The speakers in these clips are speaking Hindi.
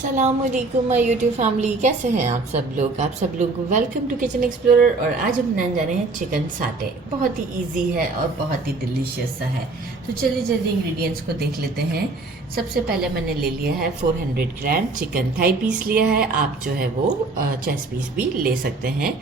अस्सलामुअलैकुम माय यूट्यूब फैमिली, कैसे हैं आप सब लोग वेलकम टू किचन एक्सप्लोरर। और आज हम बनाने जा रहे हैं चिकन साटे। बहुत ही इजी है और बहुत ही डिलीशियस सा है। तो चलिए जल्दी इंग्रेडिएंट्स को देख लेते हैं। सबसे पहले मैंने ले लिया है 400 ग्राम चिकन थाई पीस लिया है। आप जो है वो चेस्ट पीस भी ले सकते हैं।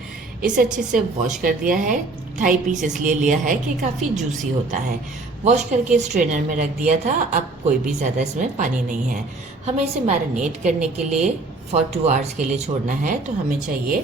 इसे अच्छे से वॉश कर दिया है। थाई पीस इसलिए लिया है कि काफ़ी जूसी होता है। वॉश करके स्ट्रेनर में रख दिया था। अब कोई भी ज़्यादा इसमें पानी नहीं है। हमें इसे मैरिनेट करने के लिए फॉर 2 आवर्स के लिए छोड़ना है। तो हमें चाहिए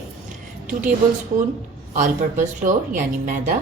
2 टेबलस्पून ऑल पर्पस फ्लोर यानी मैदा,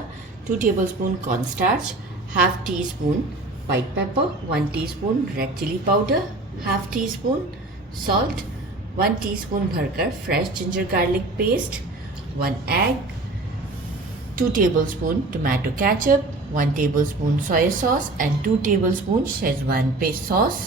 2 tablespoon cornstarch, half teaspoon white pepper, 1 teaspoon red chilli powder, half teaspoon salt, 1 teaspoon भरकर fresh ginger garlic paste, 1 egg, 2 tablespoon tomato ketchup, 1 tablespoon soy sauce and 2 tablespoon Szechuan paste sauce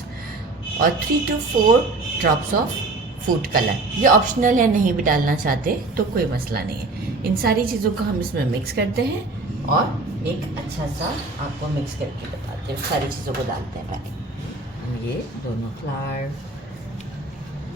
और 3 to 4 drops of food colour. ये ऑप्शनल है, नहीं भी डालना चाहते तो कोई मसला नहीं है। इन सारी चीज़ों को हम इसमें मिक्स करते हैं और एक अच्छा सा आपको मिक्स करके बताते हैं। सारी चीज़ों को डालते हैं पहले हम। ये दोनों फ्लावर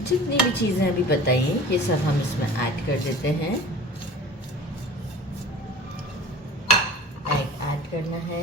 जितनी भी चीज़ें अभी बताइए ये सब हम इसमें ऐड कर देते हैं। करना है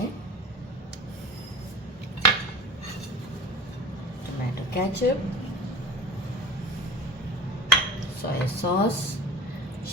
tomato ketchup, soya sauce,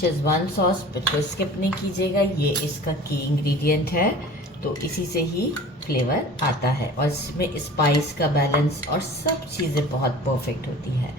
Schezwan sauce बिल्कुल स्किप नहीं कीजिएगा। ये इसका की इंग्रेडिएंट है, तो इसी से ही फ्लेवर आता है और इसमें स्पाइस का बैलेंस और सब चीज़ें बहुत परफेक्ट होती है।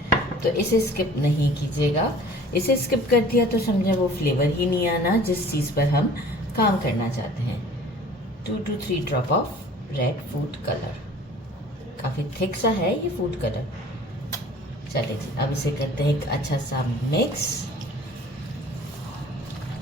तो इसे स्किप नहीं कीजिएगा। इसे स्किप कर दिया तो समझे वो फ्लेवर ही नहीं आना जिस चीज़ पर हम काम करना चाहते हैं। 2 to 3 drop of red food colour. काफ़ी थिक सा है ये फूड कलर। चलिए जी, अब इसे करते हैं एक अच्छा सा मिक्स।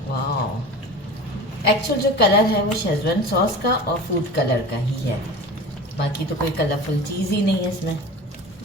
वाह, एक्चुअल जो कलर है वो शेजवान सॉस का और फूड कलर का ही है। बाकी तो कोई कलरफुल चीज़ ही नहीं है इसमें।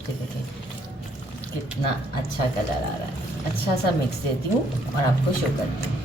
देखिए कितना अच्छा कलर आ रहा है। अच्छा सा मिक्स देती हूँ और आपको शो करती हूँ।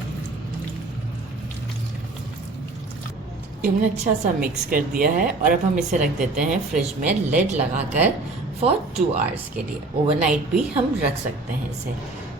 हमने अच्छा सा मिक्स कर दिया है और अब हम इसे रख देते हैं फ्रिज में लिड लगाकर फॉर 2 आवर्स के लिए। ओवरनाइट भी हम रख सकते हैं इसे।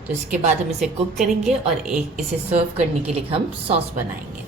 तो इसके बाद हम इसे कुक करेंगे और एक इसे सर्व करने के लिए हम सॉस बनाएंगे।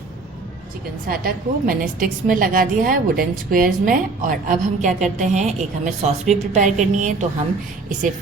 चिकन साटा को मैंने स्टिक्स में लगा दिया है, वुडन स्क्वायर्स में। और अब हम क्या करते हैं, एक हमें सॉस भी प्रिपेयर करनी है। तो हम इसे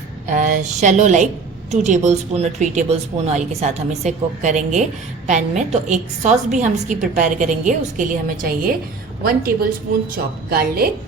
शैलो लाइक 2 टेबलस्पून और 3 टेबलस्पून ऑयल के साथ हम इसे कुक करेंगे पैन में। तो एक सॉस भी हम इसकी प्रिपेयर करेंगे। उसके लिए हमें चाहिए 1 tablespoon chopped garlic,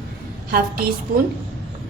half teaspoon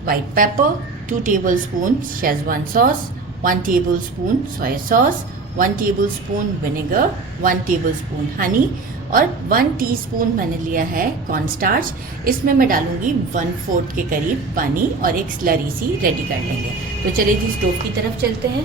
white paper, 2 tablespoon Schezwan sauce, 1 tablespoon soya sauce, 1 tablespoon vinegar, 1 tablespoon Honey और 1 टीस्पून मैंने लिया है कॉर्नस्टार्च। इसमें मैं डालूंगी 1/4 के करीब पानी और एक स्लरी सी रेडी कर लेंगे। तो चलिए जी स्टोव की तरफ चलते हैं।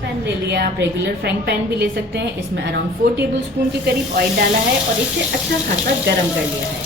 पैन ले लिया, आप रेगुलर फ्राइंग पैन भी ले सकते हैं। इसमें अराउंड 4 टेबलस्पून के करीब ऑयल डाला है और इसे अच्छा खासा गर्म कर लिया है।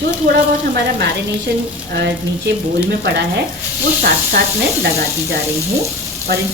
जो थोड़ा बहुत हमारा मैरिनेशन नीचे बोल में पड़ा है वो साथ साथ में लगाती जा रही हूँ और इन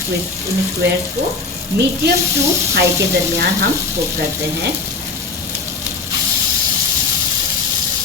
स्क्वायर्स को मीडियम टू हाई के दरमियान हम कुक करते हैं।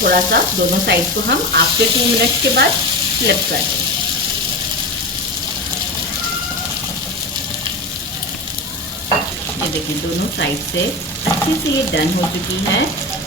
थोड़ा सा दोनों साइड को हम आफ्टर 2 मिनट्स के बाद फ्लिप कर दें। ये देखिए दोनों साइड से अच्छे से ये डन हो चुकी है।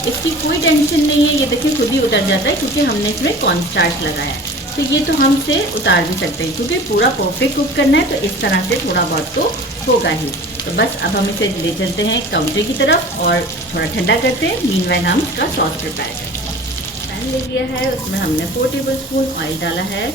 इसकी कोई टेंशन नहीं है। ये देखिए खुद ही उतर जाता है क्योंकि हमने इसमें कॉर्नस्टार्च लगाया है। तो ये तो हम से उतार भी सकते हैं क्योंकि पूरा परफेक्ट कुक करना है। तो इस तरह से थोड़ा बहुत तो होगा ही। तो बस अब हम इसे ले चलते हैं काउंटर की तरफ और थोड़ा ठंडा करते हैं। मीनवाइल हम इसका सॉस प्रिपेयर करते हैं। पैन ले लिया है, उसमें हमने 4 टेबलस्पून ऑयल डाला है।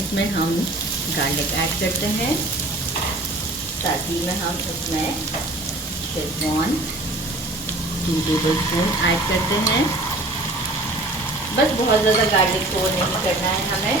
इसमें हम गार्लिक ऐड करते हैं। साथ ही में हम इसमें शेजवान 2 टेबलस्पून ऐड करते हैं। बस बहुत ज़्यादा गार्लिक को नहीं करना है हमें।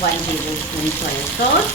1 tablespoon soya sauce,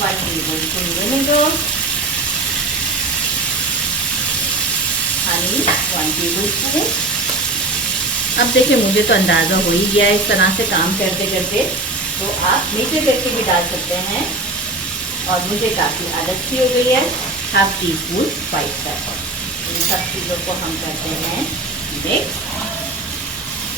1 tablespoon vinegar, Honey 1 tablespoon. अब देखिए मुझे तो अंदाज़ा हो ही गया है इस तरह से काम करते करते। तो आप नीचे करके भी डाल सकते हैं और मुझे काफ़ी आदत सी हो गई है। Half teaspoon white pepper. इन सब चीज़ों को हम करते हैं मिक्स।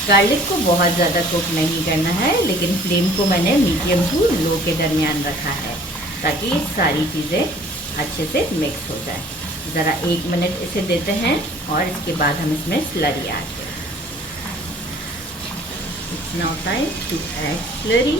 गार्लिक को बहुत ज़्यादा कुक नहीं करना है, लेकिन फ्लेम को मैंने मीडियम टू लो के दरमियान रखा है ताकि सारी चीज़ें अच्छे से मिक्स हो जाए। ज़रा 1 मिनट इसे देते हैं और इसके बाद हम इसमें स्लरी ऐड करें। It's now time to add slurry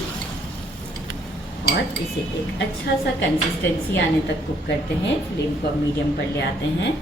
और इसे एक अच्छा सा कंसिस्टेंसी आने तक कुक करते हैं। फ्लेम को अब मीडियम पर ले आते हैं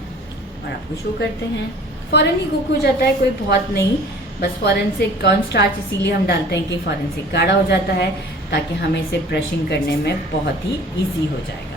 और आपको शो करते हैं। फ़ौरन ही कुक हो जाता है, कोई बहुत नहीं, बस फ़ौरन से कॉर्न स्टार्च इसीलिए हम डालते हैं कि फ़ौरन से गाढ़ा हो जाता है ताकि हमें इसे ब्रशिंग करने में बहुत ही इजी हो जाएगा।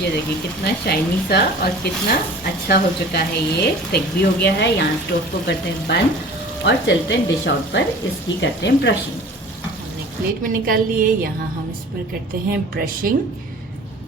ये देखिए कितना शाइनी सा और कितना अच्छा हो चुका है। ये थिक भी हो गया है। यहाँ स्टोव को करते हैं बंद और चलते हैं डिश आउट पर, इसकी करते हैं ब्रशिंग। हमने प्लेट में निकाल लिए, यहाँ हम इस पर करते हैं ब्रशिंग।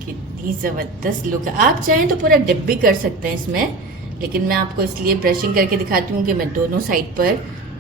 कितनी ज़बरदस्त लुक है। आप चाहें तो पूरा डिप भी कर सकते हैं इसमें, लेकिन मैं आपको इसलिए ब्रशिंग करके दिखाती हूँ कि मैं दोनों साइड पर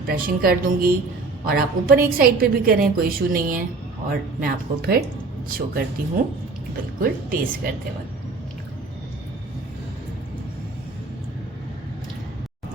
ब्रशिंग कर दूँगी और आप ऊपर एक साइड पे भी करें, कोई इशू नहीं है। और मैं आपको फिर शो करती हूँ बिल्कुल टेस्ट करते वक्त।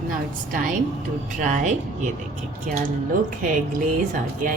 Now it's time to try. ये देखिए क्या लुक है, ग्लेज आ गया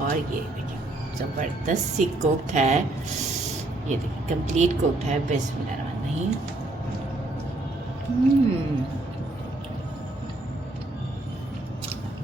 और ये देखिए ज़बरदस्त सी कुक्ड है। ये देखिए कंप्लीट कुक्ड है। बिस्मिल्लाहिर्रहमानिर्रहीम।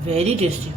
वेरी टेस्टी,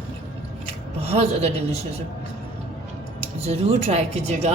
बहुत ज़्यादा डिलीशियस है। ज़रूर ट्राई कीजिएगा।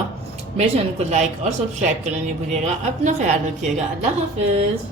मेरे चैनल को लाइक और सब्सक्राइब करना नहीं भूलिएगा। अपना ख्याल रखिएगा। अल्लाह हाफिज़।